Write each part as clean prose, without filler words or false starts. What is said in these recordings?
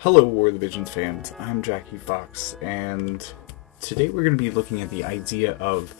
Hello War of the Visions fans, I'm Jackie Fox, and today we're going to be looking at the idea of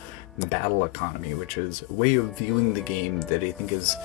battle economy, which is a way of viewing the game that I think is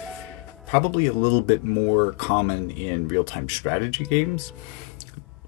probably a little bit more common in real-time strategy games.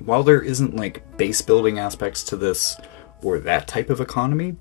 While there isn't like base building aspects to this or that type of economy,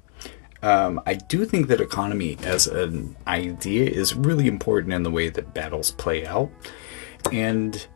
I do think that economy as an idea is really important in the way that battles play out, and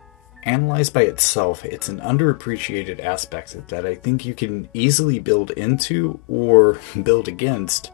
analyzed by itself, it's an underappreciated aspect that I think you can easily build into or build against.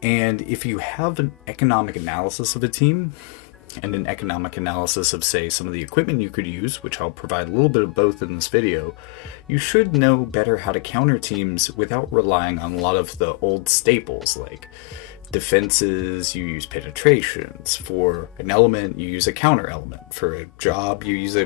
And if you have an economic analysis of a team and an economic analysis of, say, some of the equipment you could use, which I'll provide a little bit of both in this video, you should know better how to counter teams without relying on a lot of the old staples like defenses. You use penetrations. For an element, you use a counter element. For a job, you use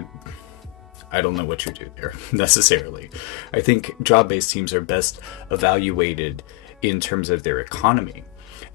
I don't know what you do there necessarily. I think job-based teams are best evaluated in terms of their economy.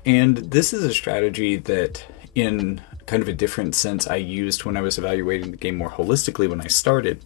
And this is a strategy that, in kind of a different sense, I used when I was evaluating the game more holistically when I started.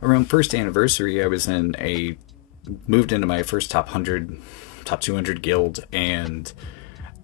Around first anniversary, I was moved into my first top 100, top 200 guild, and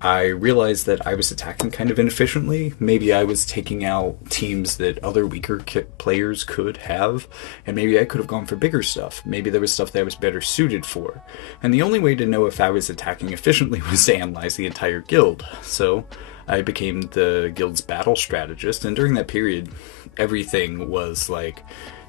I realized that I was attacking kind of inefficiently. Maybe I was taking out teams that other weaker players could have, and maybe I could have gone for bigger stuff. Maybe there was stuff that I was better suited for. And the only way to know if I was attacking efficiently was to analyze the entire guild. So I became the guild's battle strategist, and during that period, everything was like,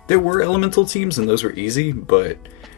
there were elemental teams, and those were easy, but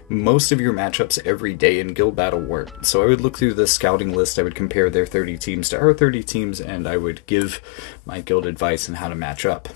most of your matchups every day in guild battle weren't. So I would look through the scouting list, I would compare their 30 teams to our 30 teams, and I would give my guild advice on how to match up.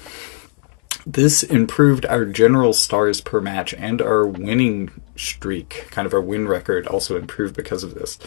This improved our general stars per match, and our winning streak, kind of our win record, also improved because of this.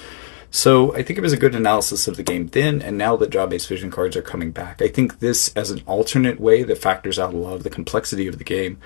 So I think it was a good analysis of the game then, and now that job-based vision cards are coming back, I think this as an alternate way that factors out a lot of the complexity of the game,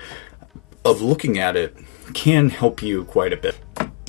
of looking at it, can help you quite a bit.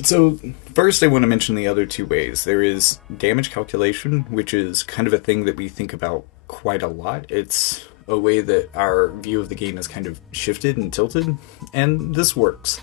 So first I want to mention the other two ways. There is damage calculation, which is kind of a thing that we think about quite a lot. It's a way that our view of the game has kind of shifted and tilted, and this works.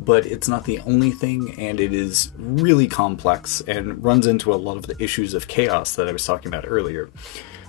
But it's not the only thing, and it is really complex and runs into a lot of the issues of chaos that I was talking about earlier.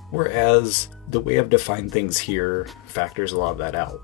Whereas the way I've defined things here factors a lot of that out.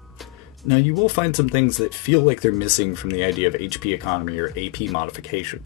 Now, you will find some things that feel like they're missing from the idea of HP economy or AP modification.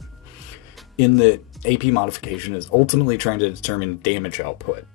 In that AP modification is ultimately trying to determine damage output.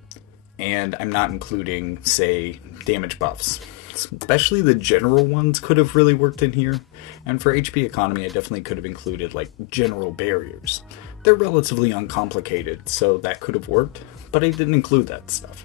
And I'm not including, say, damage buffs. Especially the general ones could have really worked in here. And for HP economy, I definitely could have included, like, general barriers. They're relatively uncomplicated, so that could have worked. But I didn't include that stuff.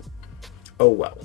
Oh well.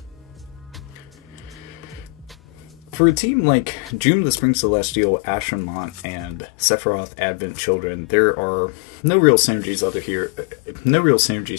For a team like Doom the Spring Celestial, Ashenmont, and Sephiroth Advent Children, there are no real synergies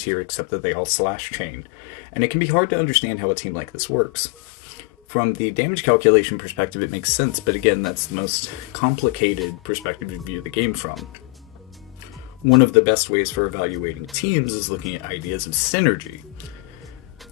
here except that they all slash chain, and it can be hard to understand how a team like this works. From the damage calculation perspective, it makes sense, but again, that's the most complicated perspective to view the game from. One of the best ways for evaluating teams is looking at ideas of synergy.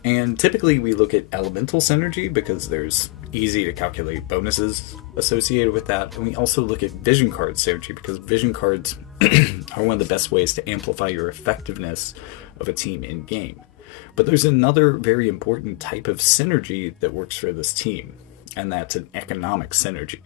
And typically we look at elemental synergy because there's easy to calculate bonuses associated with that. And we also look at vision card synergy because vision cards are one of the best ways to amplify your effectiveness of a team in game. But there's another very important type of synergy that works for this team, and that's an economic synergy.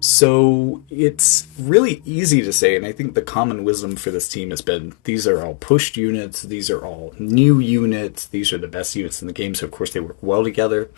So it's really easy to say, and I think the common wisdom for this team has been, these are all pushed units, these are all new units, these are the best units in the game, so of course they work well together.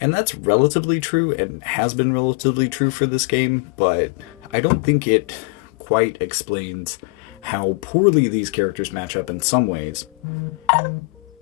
And that's relatively true, and has been relatively true for this game, but I don't think it quite explains how poorly these characters match up in some ways,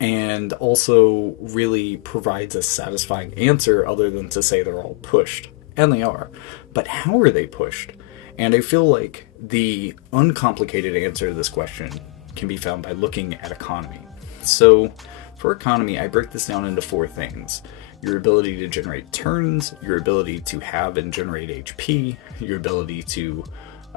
and also really provides a satisfying answer other than to say they're all pushed. And they are. But how are they pushed? And I feel like the uncomplicated answer to this question can be found by looking at economy. So for economy, I break this down into 4 things. Your ability to generate turns, your ability to have and generate HP, your ability to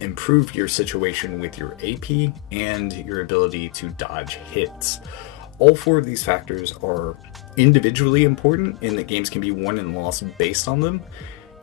improve your situation with your AP, and your ability to dodge hits. All 4 of these factors are individually important in that games can be won and lost based on them,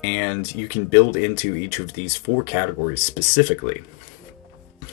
and you can build into each of these 4 categories specifically.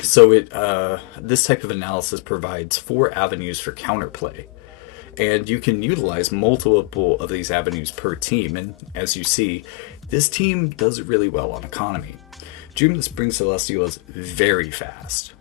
So this type of analysis provides 4 avenues for counterplay, and you can utilize multiple of these avenues per team. And as you see, this team does really well on economy. June the Spring Celestial is very fast.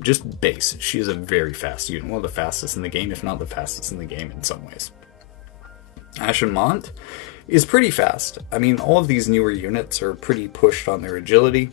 Just base, she is a very fast unit, one of the fastest in the game, if not the fastest in the game in some ways. Ashen Mont is pretty fast. I mean, all of these newer units are pretty pushed on their agility,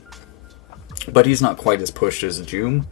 but he's not quite as pushed as June.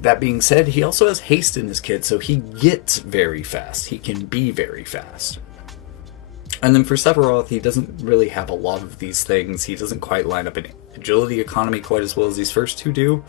That being said, he also has haste in his kit, so he gets very fast. He can be very fast. And then for Sephiroth, he doesn't really have a lot of these things. He doesn't quite line up in agility economy quite as well as these first 2 do,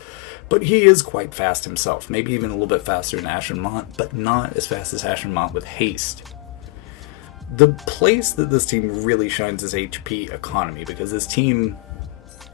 but he is quite fast himself. Maybe even a little bit faster than Ashen Mont, but not as fast as Ashen Mont with haste. The place that this team really shines is HP economy, because this team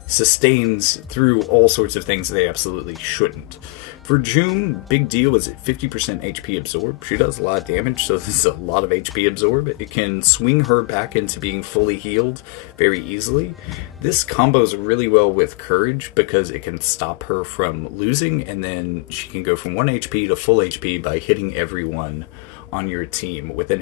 sustains through all sorts of things they absolutely shouldn't. For June, big deal is at 50% HP absorb. She does a lot of damage, so this is a lot of HP absorb. It can swing her back into being fully healed very easily. This combos really well with Courage because it can stop her from losing, and then she can go from 1 HP to full HP by hitting everyone on your team with an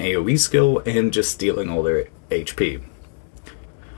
AoE skill and just stealing all their HP.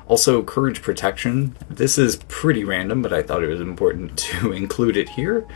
Also, Courage Protection. This is pretty random, but I thought it was important to include it here,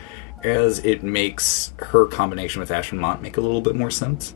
as it makes her combination with Ashen Mont make a little bit more sense.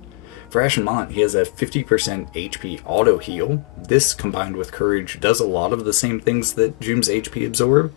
For Ashen Mont, he has a 50% HP auto heal. This, combined with Courage, does a lot of the same things that June's HP absorb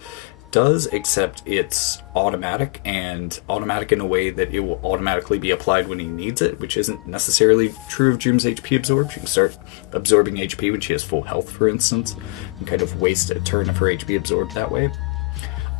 does, except it's automatic, and automatic in a way that it will automatically be applied when he needs it, which isn't necessarily true of June's HP absorb. She can start absorbing HP when she has full health, for instance, and kind of waste a turn of her HP absorbed that way.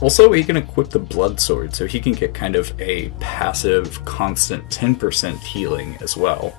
Also, he can equip the Blood Sword, so he can get kind of a passive, constant 10% healing as well.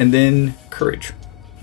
And then Courage.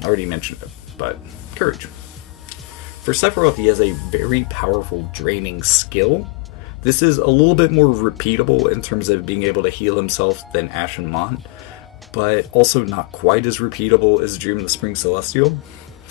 I already mentioned it, but Courage. For Sephiroth, he has a very powerful draining skill. This is a little bit more repeatable in terms of being able to heal himself than Ashen Mont, but also not quite as repeatable as June the Spring Celestial.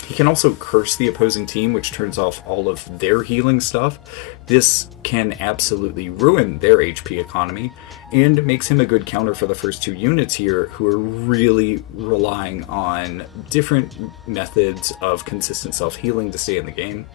He can also curse the opposing team, which turns off all of their healing stuff. This can absolutely ruin their HP economy, and makes him a good counter for the first 2 units here, who are really relying on different methods of consistent self-healing to stay in the game.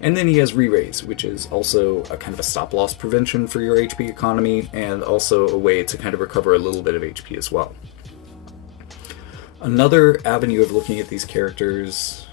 And then he has Re-Raise, which is also a kind of a stop-loss prevention for your HP economy, and also a way to kind of recover a little bit of HP as well. Another avenue of looking at these characters...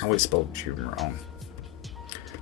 I always spelled June wrong.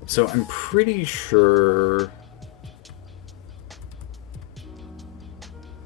So I'm pretty sure...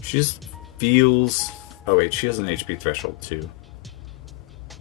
she just feels... oh wait, she has an HP threshold too.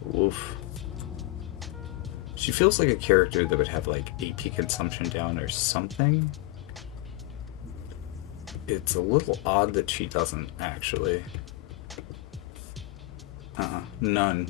Woof. She feels like a character that would have like AP consumption down or something. It's a little odd that she doesn't actually. None.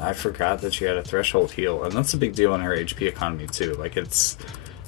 I forgot that she had a threshold heal, and that's a big deal in her HP economy too. Like, it's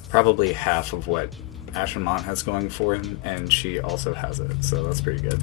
probably half of what Ashen Mont has going for him, and she also has it, so that's pretty good.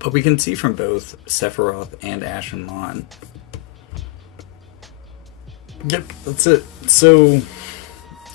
But we can see from both Sephiroth and Ashen Mont. Yep, that's it. So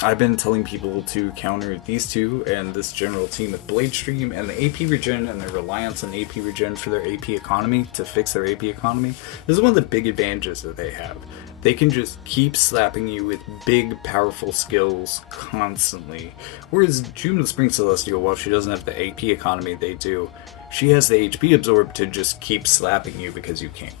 I've been telling people to counter these 2 and this general team with Blade Stream and the AP regen and their reliance on AP regen for their AP economy to fix their AP economy. This is one of the big advantages that they have. They can just keep slapping you with big, powerful skills constantly. Whereas June the Spring Celestial, while she doesn't have the AP economy they do, she has the HP absorb to just keep slapping you because you can't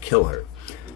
kill her.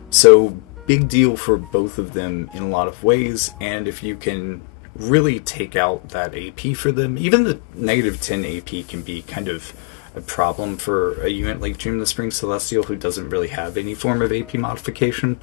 So, big deal for both of them in a lot of ways, and if you can really take out that AP for them, even the negative 10 AP can be kind of a problem for a unit like June the Spring Celestial who doesn't really have any form of AP modification,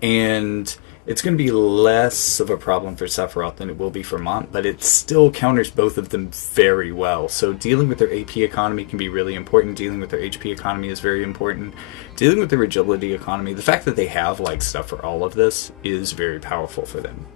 and it's going to be less of a problem for Sephiroth than it will be for Mont, but it still counters both of them very well. So dealing with their AP economy can be really important, dealing with their HP economy is very important, dealing with their agility economy, the fact that they have like stuff for all of this is very powerful for them.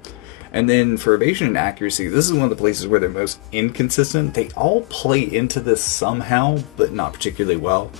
And then for evasion and accuracy, this is one of the places where they're most inconsistent. They all play into this somehow, but not particularly well.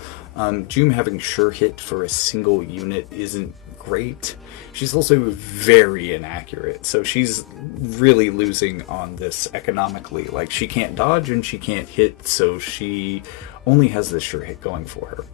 June having sure hit for a single unit isn't great. She's also very inaccurate, so she's really losing on this economically. Like, she can't dodge and she can't hit, so she only has this sure hit going for her.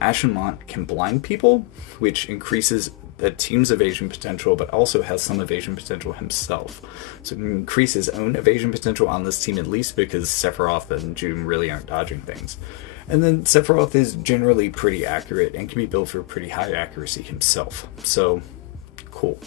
Ashenmont can blind people, which increases the team's evasion potential, but also has some evasion potential himself. So it can increase his own evasion potential on this team at least, because Sephiroth and June really aren't dodging things. And then Sephiroth is generally pretty accurate and can be built for pretty high accuracy himself. So, cool.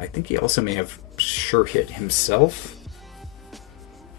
I think he also may have sure hit himself,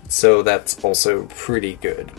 so that's also pretty good.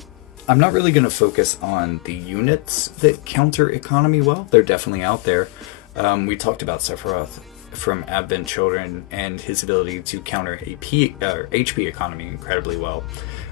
I'm not really going to focus on the units that counter economy well. They're definitely out there. We talked about Sephiroth from Advent Children and his ability to counter HP economy incredibly well.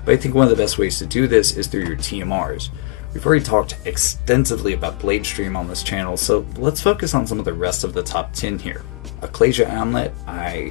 But I think one of the best ways to do this is through your TMRs. We've already talked extensively about Blade Stream on this channel, so let's focus on some of the rest of the top 10 here. Ecclesia Amulet, I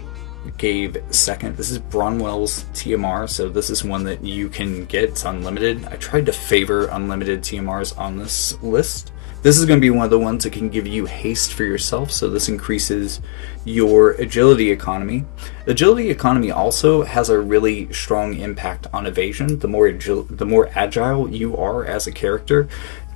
gave second. This is Bronwell's TMR, so this is one that you can get. It's unlimited. I tried to favor unlimited TMRs on this list. This is going to be one of the ones that can give you haste for yourself, so this increases your agility economy. Agility economy also has a really strong impact on evasion. The more agile you are as a character,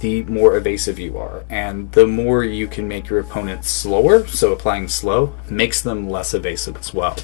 the more evasive you are, and the more you can make your opponents slower, so applying slow makes them less evasive as well.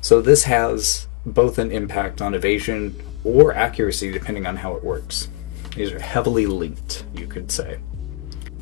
So this has both an impact on evasion or accuracy depending on how it works. These are heavily linked, you could say.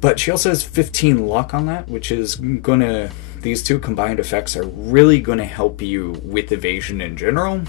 But she also has 15 luck on that, which is gonna, these two combined effects are really gonna help you with evasion in general.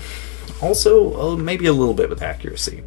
Also, maybe a little bit with accuracy.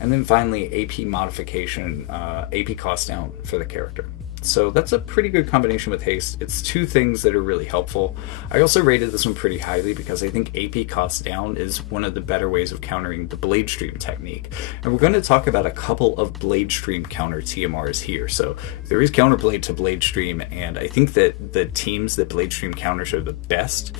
And then finally, AP modification, AP cost down for the character. So that's a pretty good combination with haste. It's two things that are really helpful. I also rated this one pretty highly because I think AP cost down is one of the better ways of countering the Blade Stream technique. And we're going to talk about a couple of Blade Stream counter TMRs here. So there is counterblade to Blade Stream, and I think that the teams that Blade Stream counters are the best.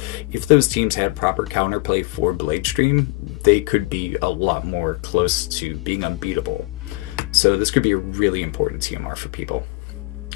If those teams had proper counterplay for Blade Stream, they could be a lot more close to being unbeatable. So this could be a really important TMR for people.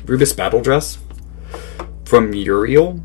Rubus Battle Dress from Uriel,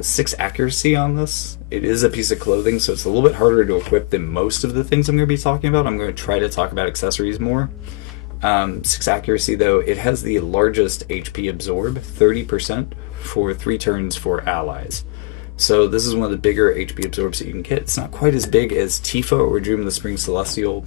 6 accuracy on this. It is a piece of clothing, so it's a little bit harder to equip than most of the things I'm going to be talking about. I'm going to try to talk about accessories more. 6 accuracy though, it has the largest HP absorb, 30% for 3 turns for allies. So this is one of the bigger HP absorbs that you can get. It's not quite as big as Tifa or Dream the Spring Celestial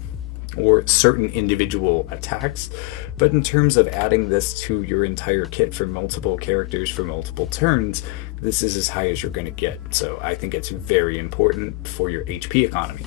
or certain individual attacks, but in terms of adding this to your entire kit for multiple characters for multiple turns, this is as high as you're going to get. So I think it's very important for your HP economy.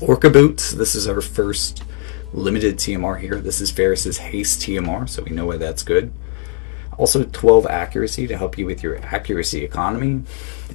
Orca Boots, this is our first limited TMR here. This is Varys' haste TMR, so we know why that's good. Also 12 accuracy to help you with your accuracy economy,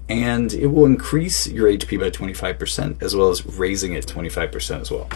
and it will increase your HP by 25% as well as raising it 25% as well.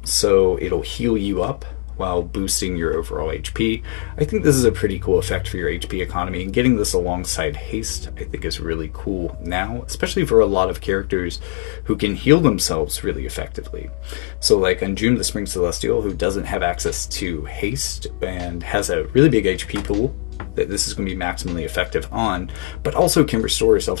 So it'll heal you up while boosting your overall HP. I think this is a pretty cool effect for your HP economy, and getting this alongside haste I think is really cool now, especially for a lot of characters who can heal themselves really effectively. So like Anjum the Spring Celestial, who doesn't have access to haste and has a really big HP pool that this is going to be maximally effective on, but also can restore herself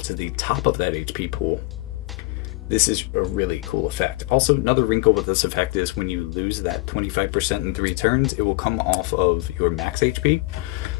to the top of that HP pool. This is a really cool effect. Also, another wrinkle with this effect is when you lose that 25% in 3 turns, it will come off of your max HP.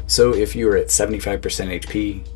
So if you're at 75% HP,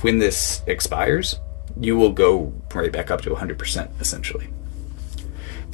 when this expires, you will go right back up to 100% essentially.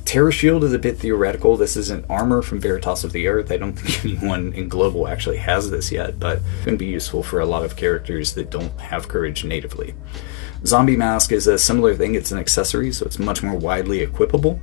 Terra Shield is a bit theoretical. This is an armor from Veritas of the Earth. I don't think anyone in Global actually has this yet, but it's going to be useful for a lot of characters that don't have courage natively. Zombie Mask is a similar thing. It's an accessory, so it's much more widely equipable.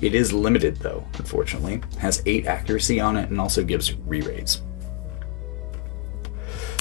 It is limited though, unfortunately. It has 8 accuracy on it and also gives re-raise.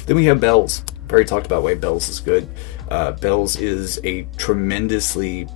Then we have Bells. I've already talked about why Bells is good. Bells is a tremendously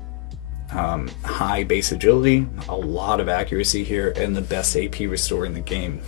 high base agility, a lot of accuracy here, and the best AP restore in the game.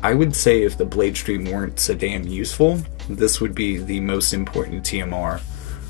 I would say if the Blade Stream weren't so damn useful, this would be the most important TMR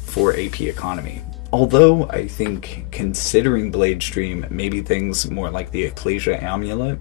for AP economy. Although I think considering Blade Stream, maybe things more like the Ecclesia Amulet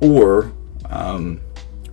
or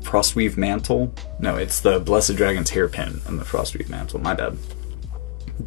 Frostweave Mantle. No, it's the Blessed Dragon's Hairpin and the Frostweave Mantle, my bad.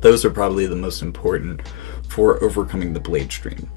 Those are probably the most important for overcoming the Blade Stream.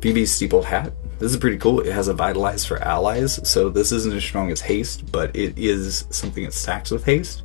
VV's Steepled Hat. This is pretty cool. It has a Vitalize for allies, so this isn't as strong as Haste, but it is something that stacks with Haste.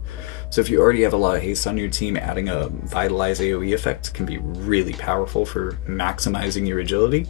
So if you already have a lot of Haste on your team, adding a Vitalize AoE effect can be really powerful for maximizing your agility.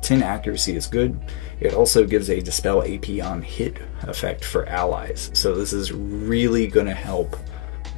10 accuracy is good. It also gives a Dispel AP on hit effect for allies, so this is really going to help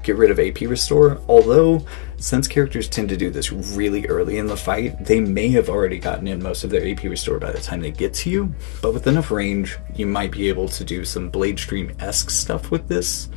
get rid of AP Restore, although since characters tend to do this really early in the fight, they may have already gotten in most of their AP Restore by the time they get to you, but with enough range, you might be able to do some Blade Stream-esque stuff with this.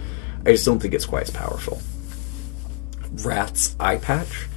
I just don't think it's quite as powerful. Rat's Eye Patch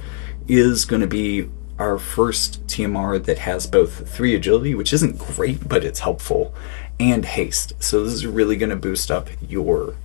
is going to be our first TMR that has both 3 agility, which isn't great, but it's helpful, and haste. So this is really going to boost up your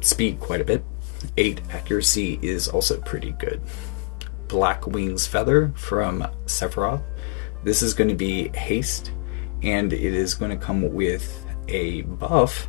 speed quite a bit. 8 accuracy is also pretty good. Black Wings Feather from Sephiroth. This is going to be haste, and it is going to come with a buff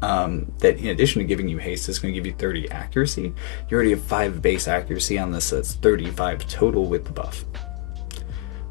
that, in addition to giving you haste, is going to give you 30 accuracy. You already have 5 base accuracy on this, so it's 35 total with the buff.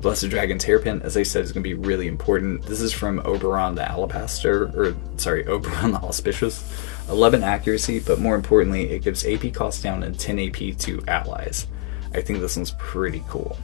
Blessed Dragon's Hairpin, as I said, is going to be really important. This is from Oberon the Alabaster, Oberon the Auspicious. 11 accuracy, but more importantly, it gives AP cost down and 10 AP to allies. I think this one's pretty cool.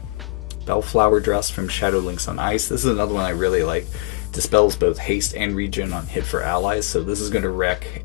Bellflower Dress from Shadow Links on Ice. This is another one I really like. Dispels both haste and regen on hit for allies, so this is going to wreck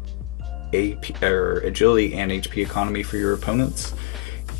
AP, agility and HP economy for your opponents.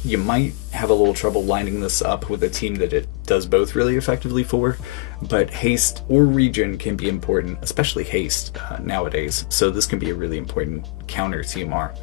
You might have a little trouble lining this up with a team that it does both really effectively for, but haste or regen can be important, especially haste nowadays, so this can be a really important counter TMR.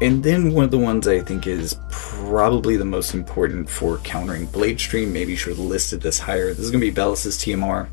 And then one of the ones I think is probably the most important for countering Blade Stream, maybe should have listed this higher. This is going to be Belis's TMR.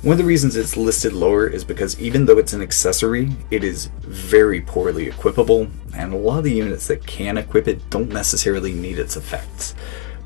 One of the reasons it's listed lower is because even though it's an accessory, it is very poorly equipable, and a lot of the units that can equip it don't necessarily need its effects.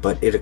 But it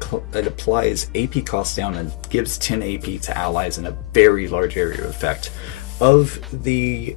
applies AP cost down and gives 10 AP to allies in a very large area of effect. Of the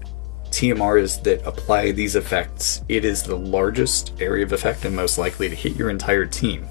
TMRs that apply these effects, it is the largest area of effect and most likely to hit your entire team.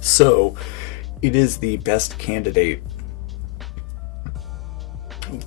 So it is the best candidate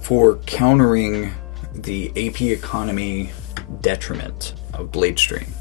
for countering the AP economy detriment of Blade Stream.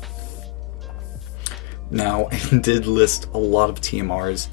Now, I did list a lot of TMRs,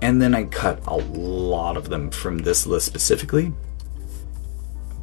and then I cut a lot of them from this list specifically.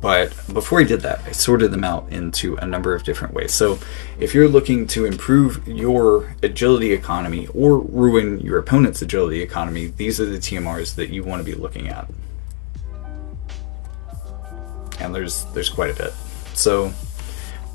But before I did that, I sorted them out into a number of different ways. So if you're looking to improve your agility economy or ruin your opponent's agility economy, these are the TMRs that you want to be looking at. And there's quite a bit. So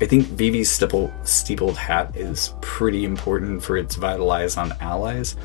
I think VV's Steepled Hat is pretty important for its Vitalize on allies.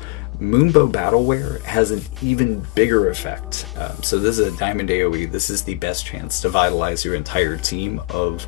Moonbow Battleware has an even bigger effect. So this is a Diamond AoE. This is the best chance to Vitalize your entire team of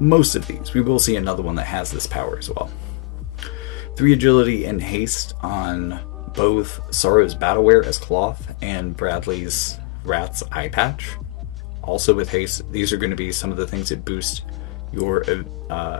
most of these. We will see another one that has this power as well. 3 agility and haste on both Sorrow's Battleware as Cloth and Bradley's Rat's Eye Patch. Also with haste, these are going to be some of the things that boost your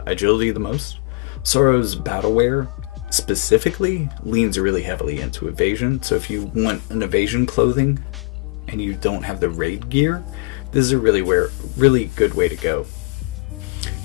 agility the most. Sorrow's Battleware specifically leans really heavily into evasion, so if you want an evasion clothing and you don't have the raid gear, this is a really good way to go.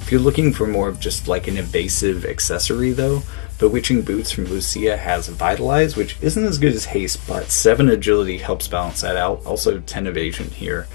If you're looking for more of just like an evasive accessory though, Bewitching Boots from Lucia has Vitalize, which isn't as good as haste, but 7 agility helps balance that out, also 10 evasion here.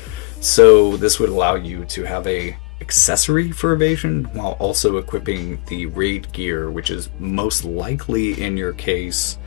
So this would allow you to have a accessory for evasion while also equipping the raid gear, which is most likely in your case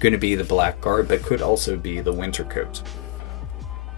going to be the black garb, but could also be the winter coat.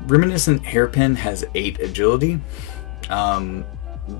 Reminiscent Hairpin has 8 agility.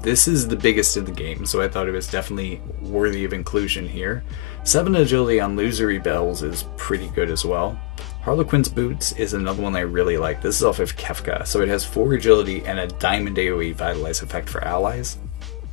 This is the biggest in the game, so I thought it was definitely worthy of inclusion here. 7 agility on Lusory Bells is pretty good as well. Harlequin's Boots is another one I really like. This is off of Kefka, so it has 4 agility and a Diamond AoE Vitalize effect for allies.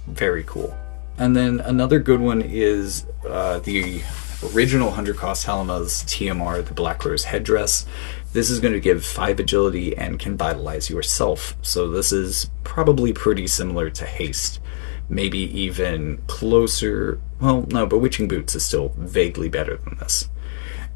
Very cool. And then another good one is the original 100 cost Helma's TMR, the Black Rose Headdress. This is going to give 5 agility and can vitalize yourself. So this is probably pretty similar to haste. Maybe even closer. Well, no, Bewitching Boots is still vaguely better than this.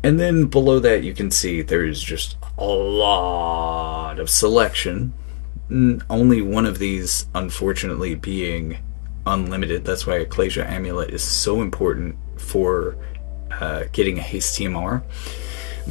And then below that you can see there's just a lot of selection. Only one of these, unfortunately, being unlimited. That's why Ecclesia Amulet is so important for getting a haste TMR.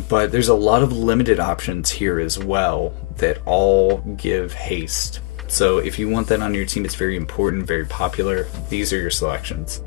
But there's a lot of limited options here as well that all give haste. So if you want that on your team, it's very important, very popular. These are your selections.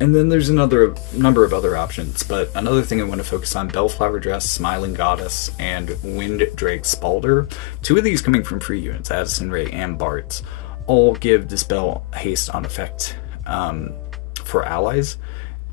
And then there's another number of other options, but another thing I want to focus on, Bellflower Dress, Smiling Goddess, and Wind Drake Spalder. 2 of these coming from free units, Addison Ray and Bart's, all give Dispel haste on effect for allies.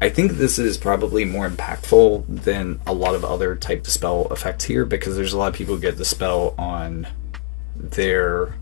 I think this is probably more impactful than a lot of other type Dispel effects here, because there's a lot of people who get Dispel on their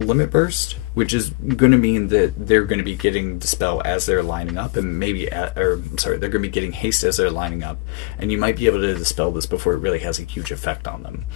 Limit Burst, which is going to mean that they're going to be getting Dispel as they're lining up, and they're going to be getting haste as they're lining up, and you might be able to Dispel this before it really has a huge effect on them.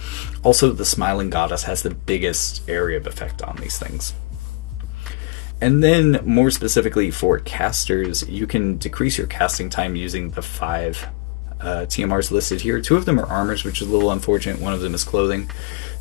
Also, the Smiling Goddess has the biggest area of effect on these things. And then, more specifically for casters, you can decrease your casting time using the 5 TMRs listed here. 2 of them are armors, which is a little unfortunate. 1 of them is clothing.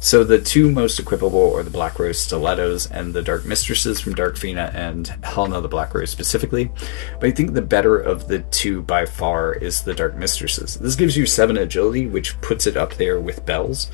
So the 2 most equipable are the Black Rose Stilettos and the Dark Mistresses from Dark Fina and Helena the Black Rose specifically. But I think the better of the 2 by far is the Dark Mistresses. This gives you 7 agility, which puts it up there with Belle's,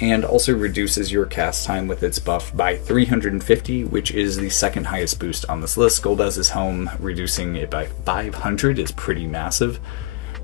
and also reduces your cast time with its buff by 350, which is the 2nd highest boost on this list. Golbez's Helm reducing it by 500 is pretty massive.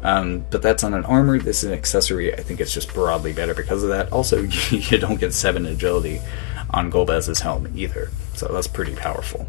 But that's on an armor. This is an accessory. I think it's just broadly better because of that. Also, you don't get 7 agility on Golbez's Helm either, so that's pretty powerful.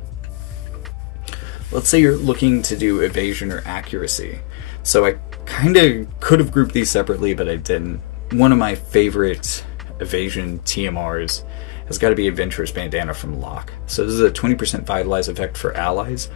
Let's say you're looking to do evasion or accuracy. So I kind of could have grouped these separately, but I didn't. One of my favorite evasion TMRs has got to be Adventurer's Bandana from Locke. So this is a 20% Vitalize effect for allies.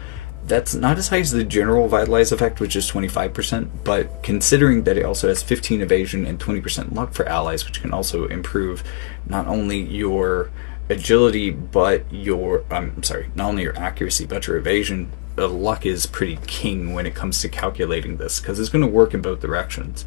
That's not as high as the general Vitalize effect, which is 25%, but considering that it also has 15 evasion and 20% luck for allies, which can also improve not only your agility, but not only your accuracy, but your evasion, luck is pretty king when it comes to calculating this, because it's going to work in both directions.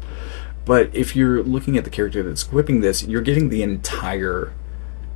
But if you're looking at the character that's equipping this, you're getting the entire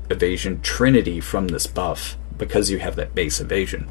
evasion trinity from this buff, because you have that base evasion.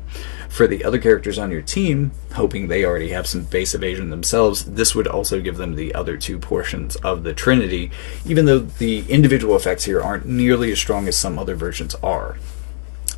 For the other characters on your team, hoping they already have some base evasion themselves, this would also give them the other 2 portions of the trinity, even though the individual effects here aren't nearly as strong as some other versions are.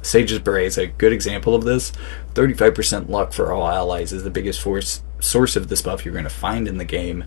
Sage's Beret is a good example of this. 35% luck for all allies is the biggest source of this buff you're going to find in the game.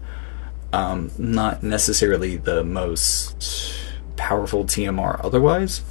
Not necessarily the most powerful TMR otherwise,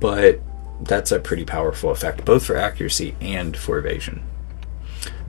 but that's a pretty powerful effect, both for accuracy and for evasion.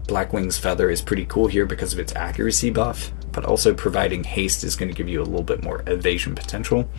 Blackwing's Feather is pretty cool here because of its accuracy buff, but also providing haste is going to give you a little bit more evasion potential.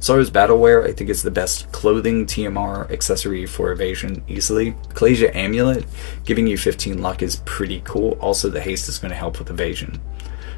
Sorrow's Battlewear, I think, is the best clothing TMR accessory for evasion easily. Ecclesia Amulet, giving you 15 luck, is pretty cool. Also, the haste is going to help with evasion.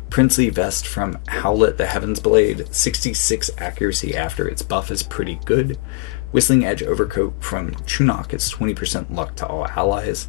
Princely Vest from Howlet the Heaven's Blade, 66 accuracy after its buff is pretty good. Whistling Edge Overcoat from Chunok is 20% luck to all allies.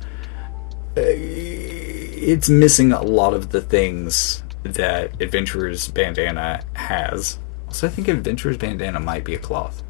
It's missing a lot of the things that Adventurer's Bandana has. So I think Adventurer's Bandana might be a cloth.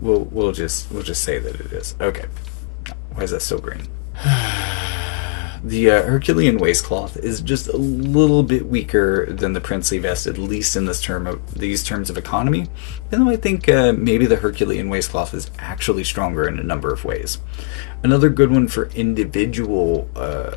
We'll just say that it is. Okay. Why is that so green? The Herculean Waistcloth is just a little bit weaker than the Princely Vest, at least in these terms of economy, even though I think maybe the Herculean Waistcloth is actually stronger in a number of ways. Another good one for individual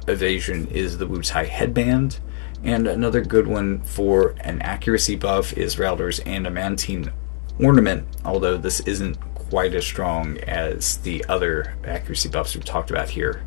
evasion is the Wu Tai Headband, and another good one for an accuracy buff is Raldor's Adamantine Ornament, although this isn't quite as strong as the other accuracy buffs we've talked about here.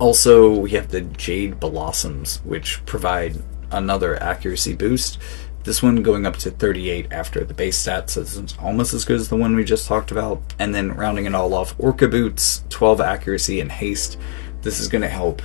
Also, we have the Jade Blossoms, which provide another accuracy boost. This one going up to 38 after the base stats, so it's almost as good as the one we just talked about. And then rounding it all off, Orca Boots, 12 accuracy and haste. This is going to help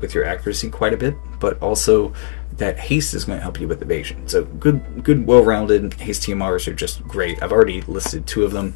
with your accuracy quite a bit, but also that haste is going to help you with evasion. So good, well-rounded haste TMRs are just great. I've already listed 2 of them.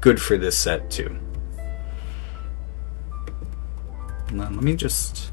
Good for this set too. Now, let me just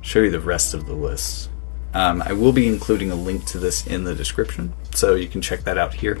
show you the rest of the list. I will be including a link to this in the description, so you can check that out here.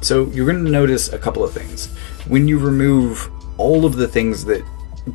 So you're going to notice a couple of things. When you remove all of the things that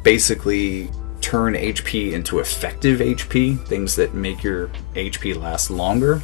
basically turn HP into effective HP, things that make your HP last longer,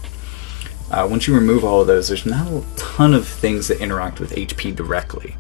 once you remove all of those, there's not a ton of things that interact with HP directly.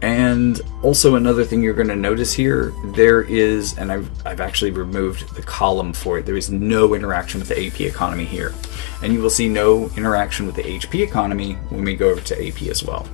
And also another thing you're going to notice here, there is, and I've actually removed the column for it, there is no interaction with the AP economy here. And you will see no interaction with the HP economy when we go over to AP as well.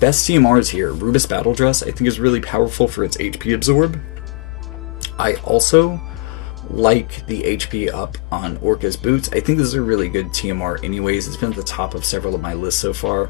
Best TMRs here, Rubus Battle Dress I think is really powerful for its HP absorb. I also like the HP up on Orca's Boots. I think this is a really good TMR anyways. It's been at the top of several of my lists so far.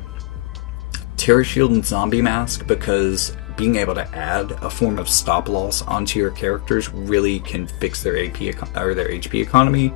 Terror Shield and Zombie Mask, because being able to add a form of stop loss onto your characters really can fix their AP or their HP economy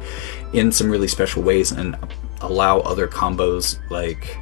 in some really special ways and allow other combos like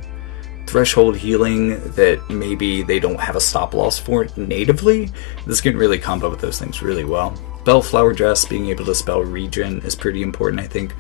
Threshold Healing that maybe they don't have a stop loss for natively. This can really combo with those things really well. Bellflower Dress, being able to spell regen is pretty important, I think.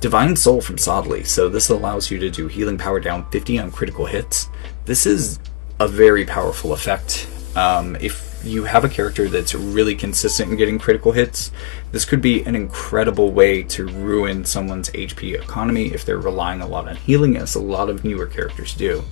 Divine Soul from Sodley, so this allows you to do healing power down 50 on critical hits. This is a very powerful effect. If you have a character that's really consistent in getting critical hits, this could be an incredible way to ruin someone's HP economy if they're relying a lot on healing, as a lot of newer characters do.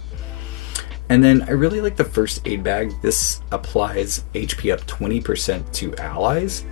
And then I really like the first aid bag. This applies HP up 20% to allies.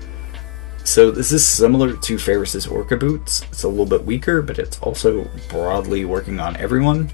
So this is similar to Ferris's Orca Boots. It's a little bit weaker, but it's also broadly working on everyone.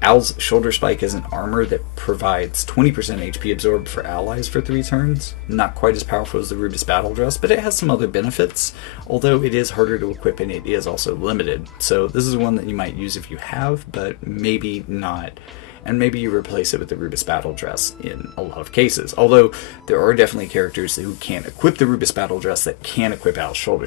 Al's Shoulder Spike is an armor that provides 20% HP absorb for allies for 3 turns. Not quite as powerful as the Rubus Battle Dress, but it has some other benefits, although it is harder to equip and it is also limited. So this is one that you might use if you have, but maybe not. And maybe you replace it with the Rubus Battle Dress in a lot of cases. Although there are definitely characters who can't equip the Rubus Battle Dress that can equip Al's Shoulder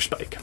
Spike.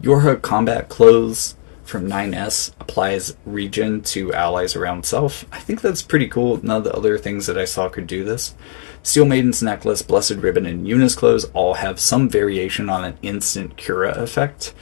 Yorha Combat Clothes from 9S applies regen to allies around self. I think that's pretty cool. None of the other things that I saw could do this. Steel Maiden's Necklace, Blessed Ribbon, and Eunice Clothes all have some variation on an instant Cura effect.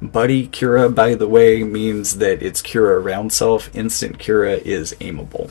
Buddy Cura, by the way, means that it's Cura around self. Instant Cura is aimable.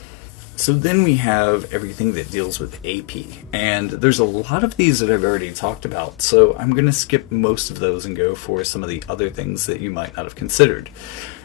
So then we have everything that deals with AP, and there's a lot of these that I've already talked about, so I'm going to skip most of those and go for some of the other things that you might not have considered.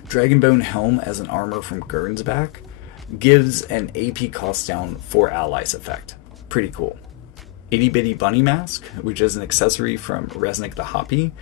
Dragonbone Helm as an armor from Gernsback gives an AP cost down for allies effect. Pretty cool. Itty Bitty Bunny Mask, which is an accessory from Resnick the Hoppy,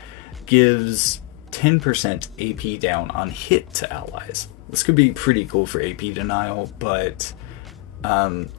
gives 10% AP down on hit to allies. This could be pretty cool for AP denial, but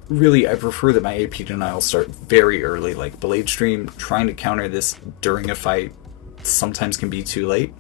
really I prefer that my AP denial start very early, like Blade Stream. Trying to counter this during a fight sometimes can be too late.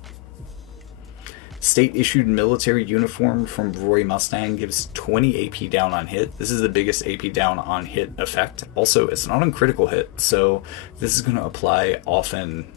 State-issued military uniform from Roy Mustang gives 20 AP down on hit. This is the biggest AP down on hit effect. Also, it's not on critical hit, so this is going to apply often,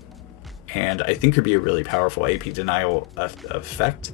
and I think could be a really powerful AP denial effect.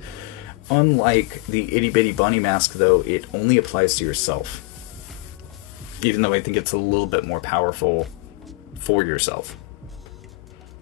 Unlike the Itty Bitty Bunny Mask, though, it only applies to yourself, even though I think it's a little bit more powerful for yourself.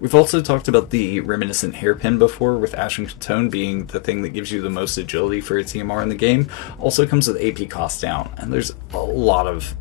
We've also talked about the Reminiscent Hairpin before, with Ashen Tone being the thing that gives you the most agility for a TMR in the game. Also comes with AP cost down, and there's a lot of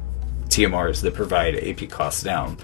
TMRs that provide AP cost down.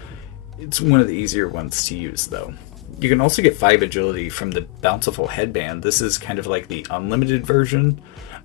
It's one of the easier ones to use, though. You can also get 5 agility from the Bountiful Headband. This is kind of like the unlimited version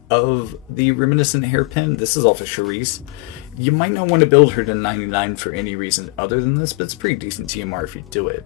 of the Reminiscent Hairpin. This is off of Charisse. You might not want to build her to 99 for any reason other than this, but it's a pretty decent TMR if you do it.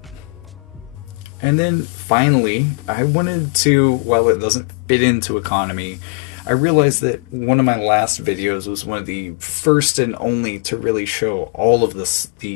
And then finally, I wanted to, while it doesn't fit into economy, I realized that one of my last videos was one of the first and only to really show all of the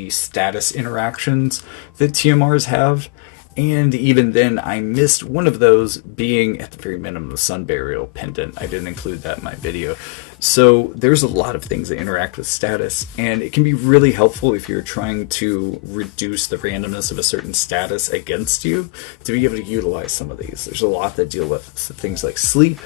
status interactions that TMRs have. And even then, I missed one of those being, at the very minimum, the Sun Burial Pendant. I didn't include that in my video. So there's a lot of things that interact with status, and it can be really helpful if you're trying to reduce the randomness of a certain status against you to be able to utilize some of these. There's a lot that deal with things like sleep,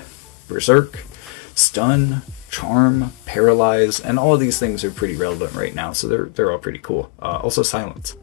berserk, stun, charm, paralyze, and all of these things are pretty relevant right now, so they're all pretty cool. Also silence.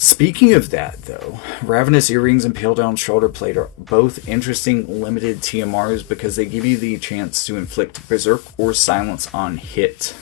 Speaking of that, though, Ravenous Earrings and Pale Down Shoulder Plate are both interesting limited TMRs because they give you the chance to inflict Berserk or Silence on hit.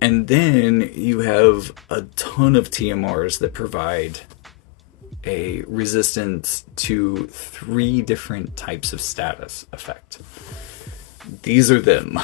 And then you have a ton of TMRs that provide a resistance to 3 different types of status effect. These are them.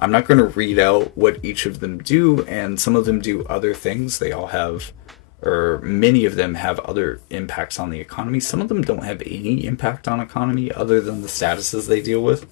I'm not going to read out what each of them do, and some of them do other things. They all have, or many of them have other impacts on the economy. Some of them don't have any impact on economy other than the statuses they deal with,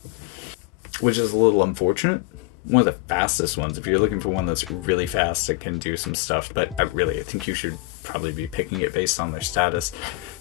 which is a little unfortunate. One of the fastest ones, if you're looking for one that's really fast, it can do some stuff, but I think you should probably be picking it based on their status.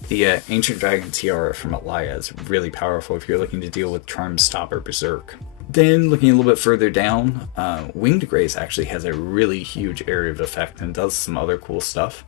The Ancient Dragon Tiara from Alaya is really powerful if you're looking to deal with Charm, Stop, or Berserk. Then, looking a little bit further down, Winged Grace actually has a really huge area of effect and does some other cool stuff,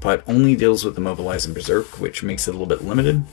but only deals with Immobilize and Berserk, which makes it a little bit limited.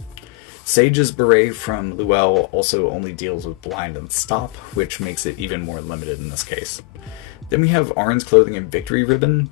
Sage's Beret from Luel also only deals with Blind and Stop, which makes it even more limited in this case. Then we have Arin's Clothing and Victory Ribbon.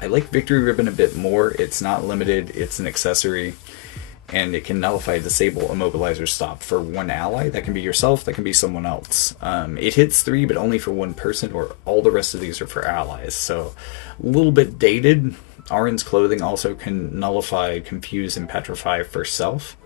I like Victory Ribbon a bit more. It's not limited, it's an accessory, and it can nullify, disable, immobilize, or stop for one ally. That can be yourself, that can be someone else. It hits 3, but only for one person, or all the rest of these are for allies. So, a little bit dated. Arin's Clothing also can nullify, confuse, and petrify for self.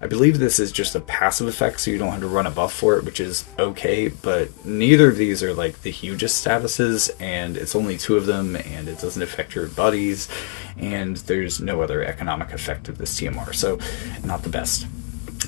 I believe this is just a passive effect, so you don't have to run a buff for it, which is okay, but neither of these are like the hugest statuses, and it's only 2 of them, and it doesn't affect your buddies, and there's no other economic effect of this TMR, so not the best.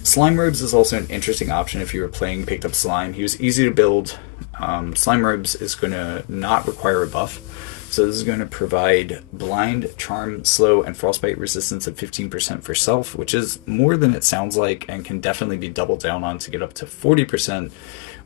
Slime Robes is also an interesting option if you were playing Picked Up Slime. He was easy to build. Slime Robes is going to not require a buff. So this is going to provide Blind, Charm, Slow, and Frostbite resistance of 15% for self, which is more than it sounds like and can definitely be doubled down on to get up to 40%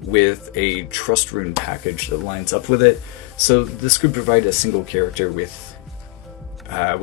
with a Trust Rune package that lines up with it. So this could provide a single character with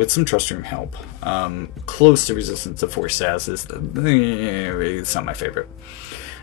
some Trust Rune help. Close to resistance to 4 statuses. It's not my favorite.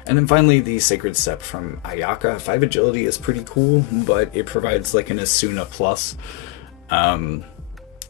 And then finally, the Sacred Step from Ayaka. 5 agility is pretty cool, but it provides like an Asuna plus.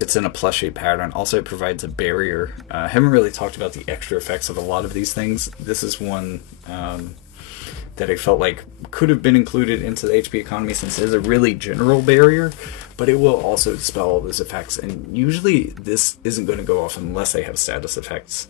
It's in a plus shape pattern. Also, it provides a barrier. I haven't really talked about the extra effects of a lot of these things. This is one that I felt like could have been included into the HP economy since it is a really general barrier, but it will also dispel all those effects. And usually this isn't going to go off unless they have status effects,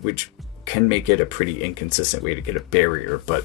which can make it a pretty inconsistent way to get a barrier, but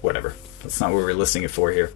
whatever. That's not what we're listing it for here.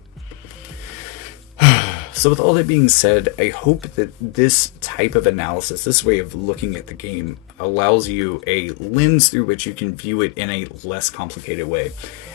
So with all that being said, I hope that this type of analysis, this way of looking at the game, allows you a lens through which you can view it in a less complicated way.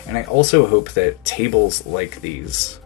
And I also hope that tables like these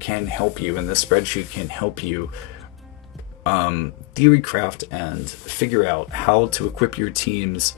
can help you, and this spreadsheet can help you theory craft and figure out how to equip your teams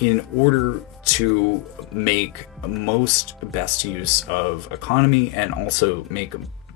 in order to make most best use of economy and also make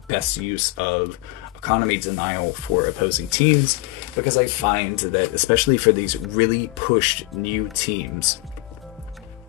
best use of economy denial for opposing teams, because I find that especially for these really pushed new teams,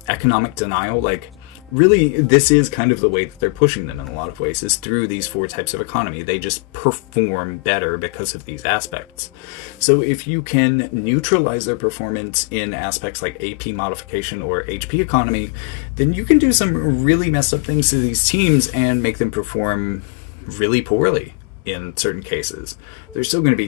economic denial, like really this is kind of the way that they're pushing them in a lot of ways, is through these 4 types of economy. They just perform better because of these aspects. So if you can neutralize their performance in aspects like AP modification or HP economy, then you can do some really messed up things to these teams and make them perform really poorly in certain cases. They're still going to be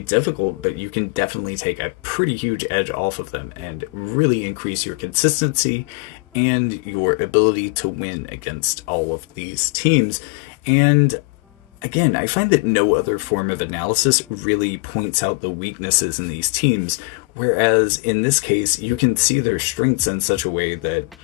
difficult, but you can definitely take a pretty huge edge off of them and really increase your consistency and your ability to win against all of these teams. And again, I find that no other form of analysis really points out the weaknesses in these teams, whereas in this case, you can see their strengths in such a way that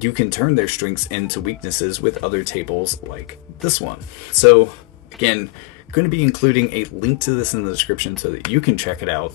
you can turn their strengths into weaknesses with other tables like this one. So again, going to be including a link to this in the description so that you can check it out.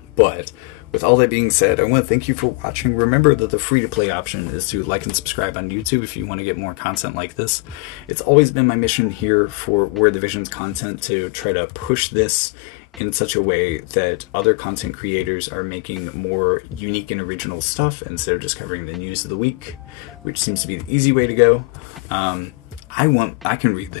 But with all that being said, I want to thank you for watching. Remember that the free-to-play option is to like and subscribe on YouTube if you want to get more content like this. It's always been my mission here for Where the Vision's content to try to push this in such a way that other content creators are making more unique and original stuff instead of just covering the news of the week, which seems to be the easy way to go. I can read the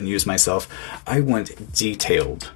news myself. I want detailed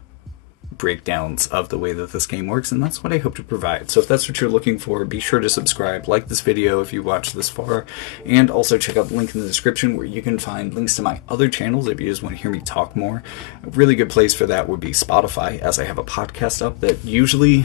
breakdowns of the way that this game works, and that's what I hope to provide. So if that's what you're looking for, be sure to subscribe, like this video if you watched this far, and also check out the link in the description where you can find links to my other channels if you just want to hear me talk more. A really good place for that would be Spotify, as I have a podcast up that usually,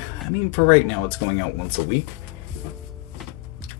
for right now, it's going out once a week.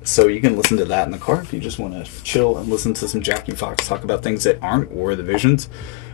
So you can listen to that in the car if you just want to chill and listen to some Jackie Fox talk about things that aren't War the Visions.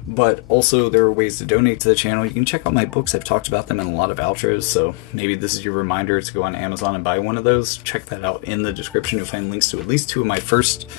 But also there are ways to donate to the channel. You can check out my books. I've talked about them in a lot of outros, so maybe this is your reminder to go on Amazon and buy one of those. Check that out in the description. You'll find links to at least 2 of my first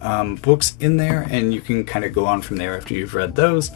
books in there, and you can kind of go on from there after you've read those.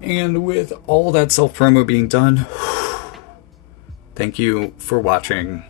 And with all that self-promo being done, thank you for watching.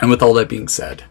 And with all that being said,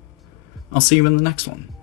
I'll see you in the next one.